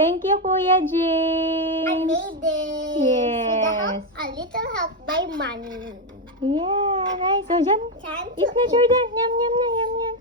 Thank you, Kuya I James. made it. Yes. With the help, a little help by money. Yeah, nice. So, jam. Time to Eat na, eat. Jordan. Yum, yum na, yum, yum.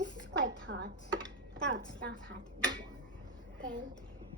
This is quite hot. No, it's not hot. Okay.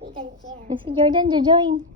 We can share. Si Jordan, join.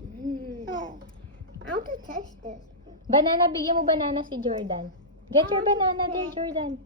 I want to taste this. Banana, bigyan mo banana si Jordan. Get your banana there, Jordan.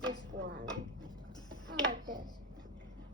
This one. I like this.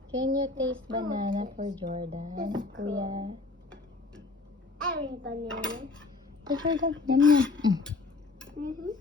Can you taste banana for Jordan, This is cool. Kuya? I want banana. Hey, Jordan. Yum, yum. Mm-hmm.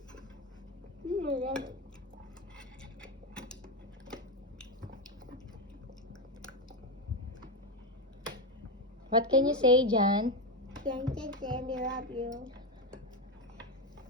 Mm-hmm. What can you say, Jan? Thank you, Jamie. Love you.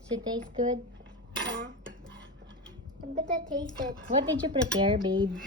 Does it taste good? Yeah. I'm gonna taste it. What did you prepare, babe?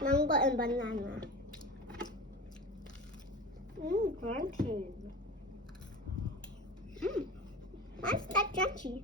Mango and banana. Crunchy. That's not crunchy.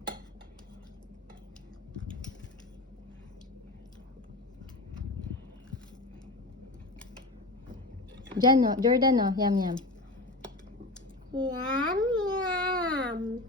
Jan, no? Jordan, no? Yum, yum. Yum, yum.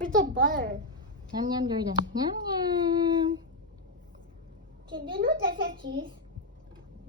It's a butter. Yum, yum, Jordan. Yum, yum. Can you know that's a cheese?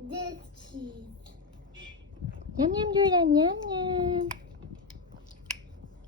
This cheese. Yum, yum, Jordan. Yum, yum.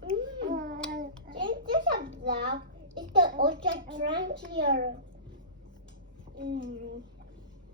Is this a black? It's the ultra crunchier.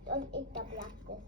Don't eat the black this.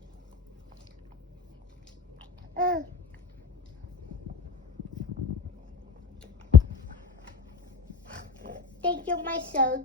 Thank you, myself.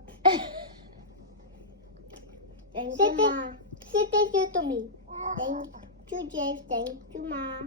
Thank you, Ma. Say thank you to me. Thank you, James. Thank you, Ma.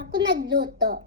Ako nagluto.